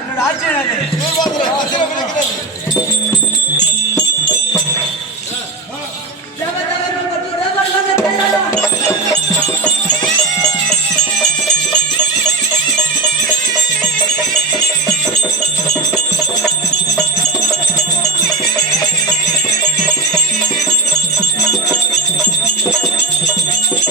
என்னோட ஆட்சி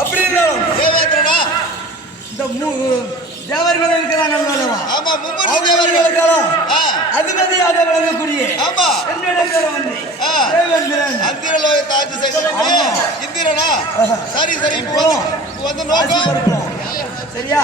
அப்படி இருந்தாலும் தேவர்கள் இருக்கிறாங்க. அதிபதியாக விளங்கக்கூடிய சரி சரி வந்து நோக்கம் சரியா?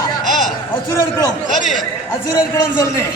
அசுரர்களும் சரி அசுரர்களும் சொன்னேன்.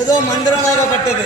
ஏதோ மந்திரமாகப்பட்டது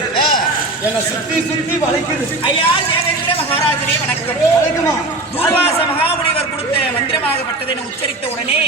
என்னை சுத்தி சுத்தி வளைக்குது. ஐயா தேவேந்திர மகாராஜரே வணக்கம். வணக்கமா. தூர்வாச மகாமுனிவர் கொடுத்த மந்திரமாகப்பட்டதை நான் உச்சரித்த உடனே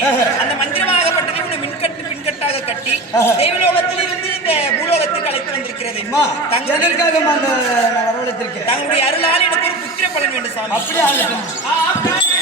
அந்த மந்திரமாகப்பட்டதை ஒரு மின்கட்டு பின்கட்டாக கட்டி தேவலோகத்திலிருந்து இந்த பூலோகத்துக்கு அழைத்து வந்திருக்கிறது. எதற்காக வரவழைத்திருக்கேன்? தங்களுடைய அருளால் எனக்கு ஒரு புத்திர பலன் வேண்டும் சாமி. அப்படியே ஆகட்டும்.